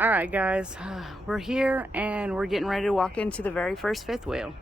All right, guys, we're here and we're getting ready to walk into the very first fifth wheel.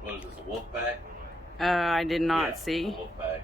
What is this, a wolf pack? I did not Yeah, see. a wolf pack.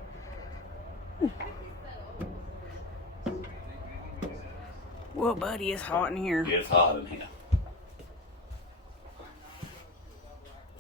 Well, buddy, it's hot in here. Yeah, it's hot in here.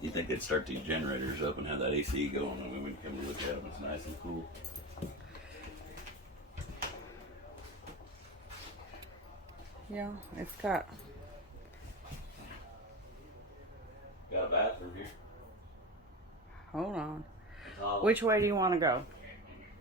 You think they'd start these generators up and have that AC going, and when we come to look at them, it's nice and cool. Yeah, it's got. Got a bathroom here. Hold on. It's hot. Which way do you want to go?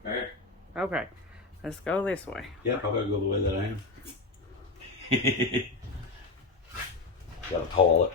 Right here. Okay, let's go this way. Yep, I'll go the way that I am. Got a toilet.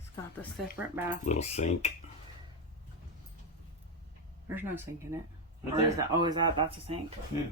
It's got the separate bath. Little sink. There's no sink in it. Right Or there. is that? Oh, is that? That's a sink. Yeah.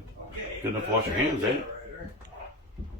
Good enough to wash your hands, ain't it?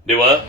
Do what?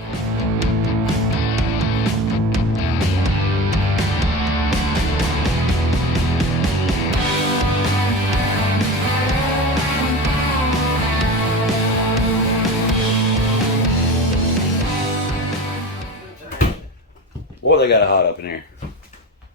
Boy, they got it hot up in here.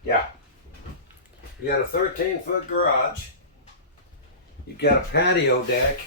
Yeah. You got a 13-foot garage. You've got a patio deck.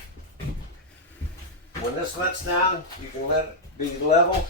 When this lets down, you can let it be level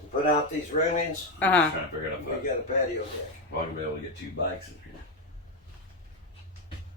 and put out these railings. Uh huh. Trying to figure out You got a patio deck. if I can be able to get 2 bikes in here.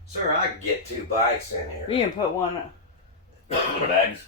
Sir, I can get 2 bikes in here. You can put one. With bags?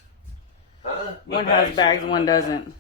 Huh? With One has bags, one doesn't.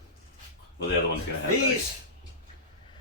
Well, the other one's gonna have bags.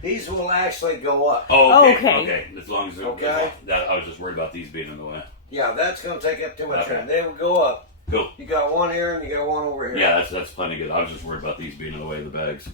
These will actually go up. Oh, okay. Okay. Okay. As long as Okay. I was just worried about these being in the way. Yeah, that's going to take up too much Okay. room. They will go up. Cool. You got one here and you got one over here. Yeah, that's plenty good. I was just worried about these being in the way of the bags.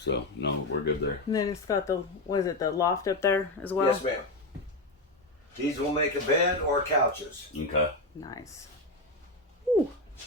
So no, we're good there. And then it's got the, what is it, the loft up there as well? Yes, ma'am. These will make a bed or couches. Okay. Nice.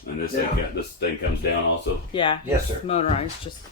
And this Yeah. this thing comes down also. Yeah. Yes, it's sir. Motorized, just.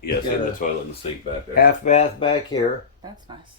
Yeah, see got the a toilet and the sink back there. Half bath back here. That's nice.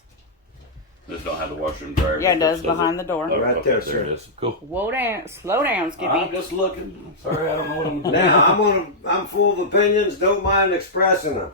This don't have the washroom dryer. Yeah, it does it? behind the door. Oh, Right okay, there, there sir. it is. Cool. Whoa down, slow down, Skippy. I'm just looking. Sorry, I don't know what I'm doing. Now I'm full of opinions. Don't mind expressing them.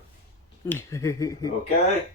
Okay.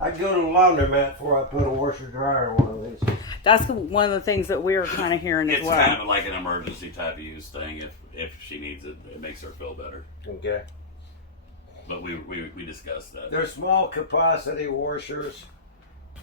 I go to the laundromat before I put a washer dryer in one of these. That's one of the things that we were kind of hearing as It's well. kind of like an emergency type of use thing. If she needs it, it makes her feel better. Okay. But we discussed that. They're small capacity washers.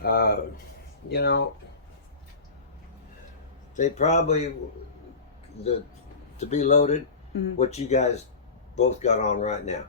You know, they probably to be loaded. What you guys both got on right now.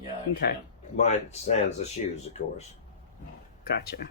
Yeah. I Okay. understand. Mine stands the shoes, of course. Gotcha.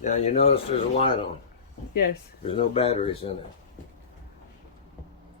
Now you notice there's a light on. Yes. There's no batteries in it.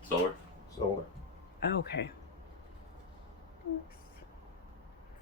Solar. Solar. Okay.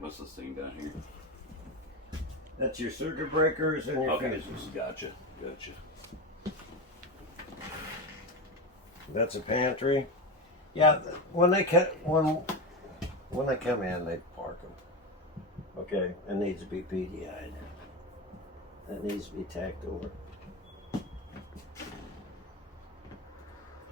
What's this thing down here? That's your circuit breakers and your Okay. fuses. Gotcha. That's a pantry. Yeah, when they when they come in, they park them. Okay, it needs to be PDI'd. That needs to be tacked over.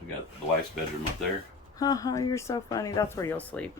We got the wife's bedroom up there. Haha, you're so funny. That's where you'll sleep.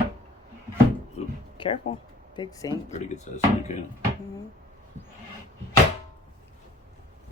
Oop, Careful. Big sink. pretty good size sink. Yeah.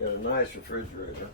Got a nice refrigerator.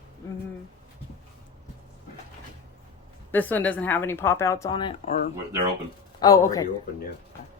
This one doesn't have any pop outs on it, or. They're open. Oh, Already okay. open, yeah.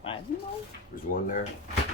I don't know. There's one there.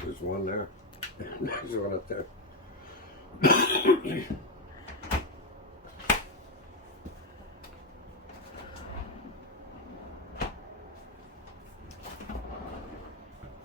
There's one there. There's one up there.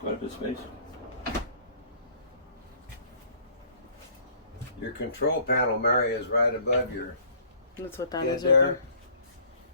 Quite a bit of space. Your control panel, Mary, is right above your That's what that head is right there.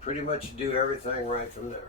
Pretty much you do everything right from there.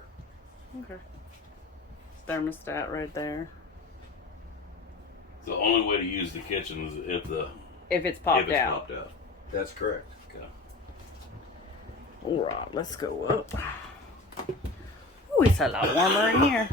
there. Okay. Thermostat right there. The only way to use the kitchen is If it's popped if it's out. popped out. That's correct. Okay. All right, let's go up. Oh, it's a lot warmer in here.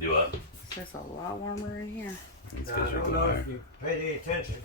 Do what? It's a lot warmer in here. It's Now, 'cause I you're don't going know higher. if you paid any attention.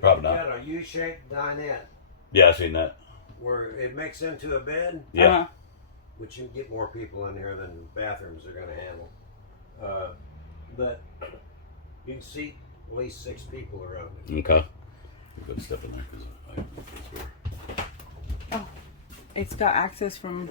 Probably You not. got a U-shaped dinette. Yeah, I seen that. where it makes into a bed, Yeah. Uh-huh. which you get more people in here than bathrooms are going to handle. But you can seat at least 6 people around it. Okay. We'll go step in there because I don't know if it's where. Oh, it's got access from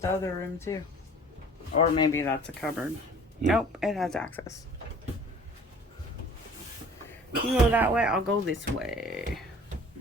the other room too. Or maybe that's a cupboard. Nope, it has access. You go that way, I'll go this way.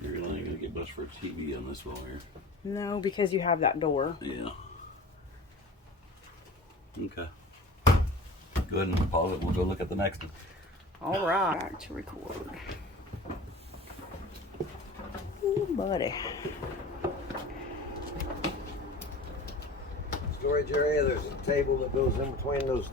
You're really not gonna get much for a TV on this wall here. No, because you have that door. Yeah. Okay. Go ahead and pause it. We'll go look at the next one. All right, back to record. Ooh, buddy. Storage area, there's a table that goes in between those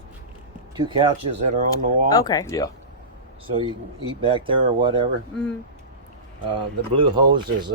2 couches that are on the wall. Okay. Yeah. So you can eat back there or whatever. The blue hose is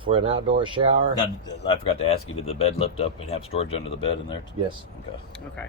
for an outdoor shower. Now, I forgot to ask you, did the bed lift up and have storage under the bed in there? Yes. Okay. Okay.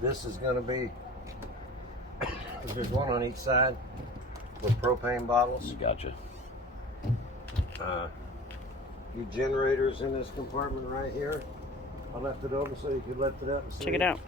This is going to be, there's one on each side with propane bottles. Gotcha. Your generators in this compartment right here. I left it open so you could lift it up and see. Check it out.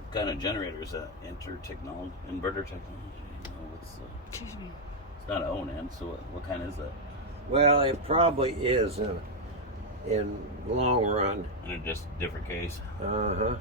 What kind of generator is that? Inverter technology? It's Excuse me. not an O&M, so what kind is that? Well, it probably is in long run. And a just different case. Uh-huh.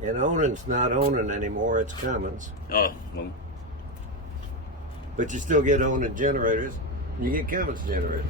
And Onan's not Onan anymore, it's Cummins. Oh, well, But you still get Onan generators, and you get Cummins generators.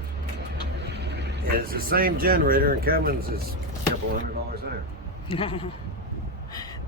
And it's the same generator, and Cummins is a couple $100 higher.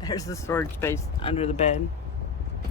There's the storage space under the bed.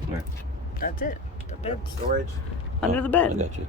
where? That's it. The bed's Storage. under the I bed. got you.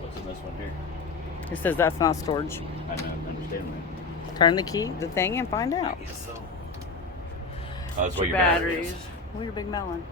What's in this one here? It says that's not storage. I don't understand that. Turn the key, the thing, and find out. I guess so. That's where Your your batteries. batteries. Oh, your big melon.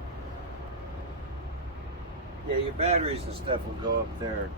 Yeah, your batteries and stuff will go up there.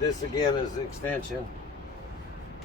This again is the extension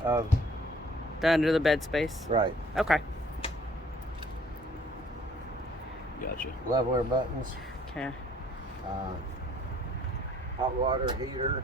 of, The under the bed space. right, Okay. Gotcha. leveler buttons, Okay. hot water heater.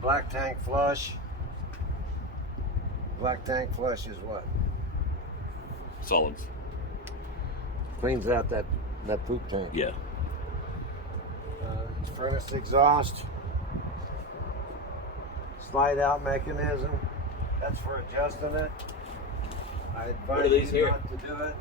Black tank flush. Black tank flush is what? Solids. Cleans out that poop tank. Yeah. Furnace exhaust. Slide out mechanism. That's for adjusting it. I What are advise these you here? not to do it.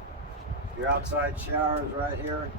Your outside shower is right here.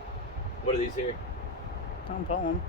What are these here? Don't pull them.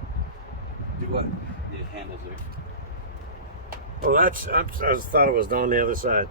Do what? The handles there. Oh, I just thought it was on the other side.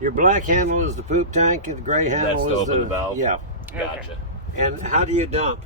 Your black handle is the poop tank, and the gray handle That's to is open the valve? Yeah. Gotcha. And how do you dump?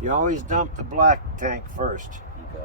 You always dump the black tank first. Okay.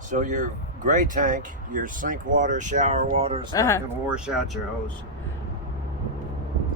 So your gray tank, your sink water, shower water, and stuff can wash out your hose.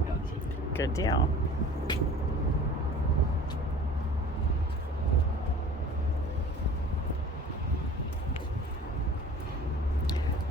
Gotcha. Good deal.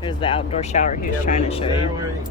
There's the outdoor shower he was trying to show you.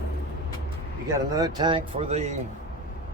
You got another tank for the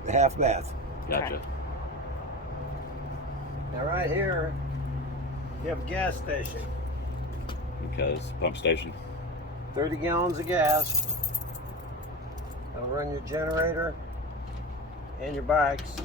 half bath. Gotcha. Okay. Now right here, you have a gas station. Because pump station. 30 gallons of gas. That'll run your generator and your bikes.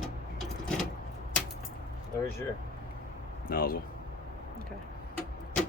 There's your Nozzle. Okay.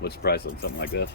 What's the price on something like this?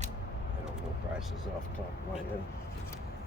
I don't know prices off the top of my head.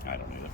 I don't either.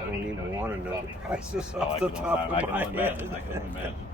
I don't even want to know the prices Oh, off the top I of can my only imagine. I head. can only imagine.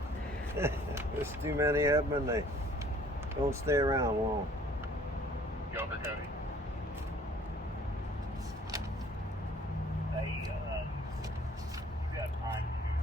There's too many of them and they don't stay around long.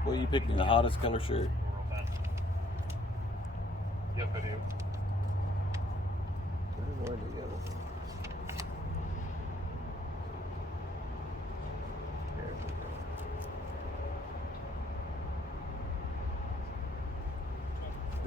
Well, you picking the hottest color shirt? Yes, I do. Where'd he go? There we go.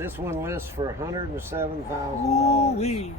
This one lists for $107,000. Ooh-wee.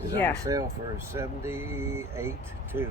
It's Yeah. on sale for 78 too.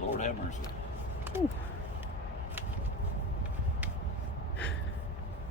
Lord have mercy. Ooh.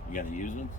You got any used ones?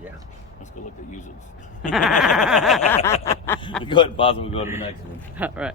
Yeah. Let's go look at used ones. Go ahead and pause and we'll go to the next one. All right.